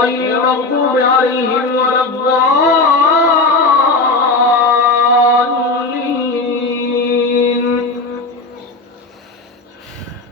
غير المغضوب عليهم ولا الضالين.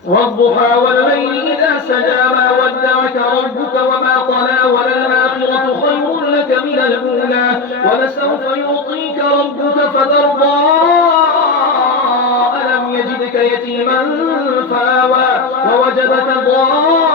والضحى والليل إذا سجى ما ودعك ربك وما قلى وللآخرة خير لك من الأولى ولسوف يعطيك ربك فترضى. ألم يجدك يتيما فآوى ووجدك ضالا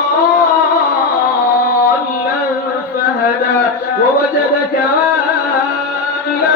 فهدى ووجدك عائلا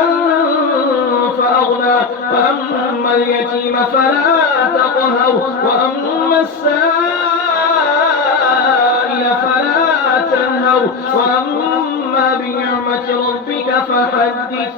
فأغنى فأما اليتيم فلا تقهر وأما السائل فلا تنهر وأما بنعمة ربك فحدث.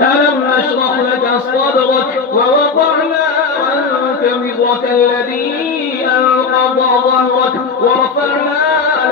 ألم نشرح لك صدرك ووضعنا عنك وزرك الذي أنقض ظهرك ورفعنا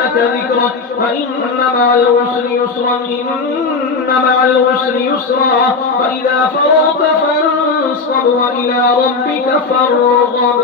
لك ذكرك فإن مع العسر يسرا إن مع العسر يسرا فإذا فرغت فانصب وإلى ربك فارغب.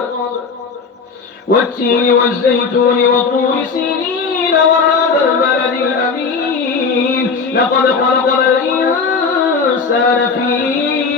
والتين والزيتون وطور سينين وهذا البلد الأمين لقد خلقنا الإنسان في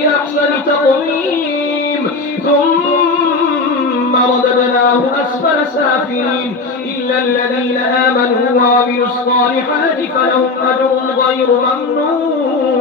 أحسن تقويم ثم رددناه أسفل سافلين إلا الذين آمنوا وعملوا الصالحات فلهم أجر غير ممنون.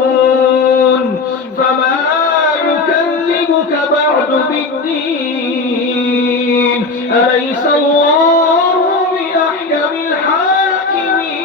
فما يكذبك بعد بالدين أليس الله بأحكم الحاكمين.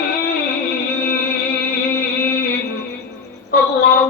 الله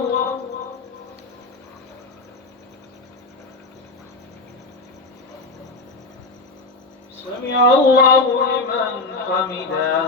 سمع الله لمن حمده.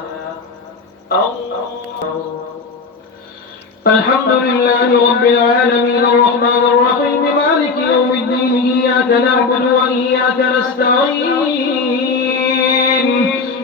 الحمد لله رب العالمين الرحمن الرحيم مالك يوم الدين إياك نعبد وإياك نستعين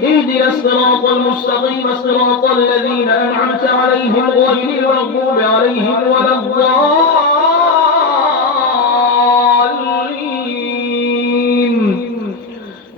اهدنا الصراط المستقيم صراط الذين أنعمت عليهم غير المغضوب عليهم ولا الضالين.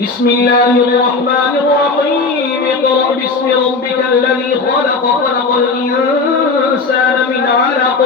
بسم الله الرحمن الرحيم اقرأ باسم ربك الذي خلق خلق الإنسان من علق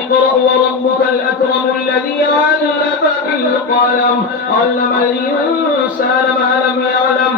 اقرأ وربك الأكرم الذي علم بالقلم علم الإنسان ما لم يعلم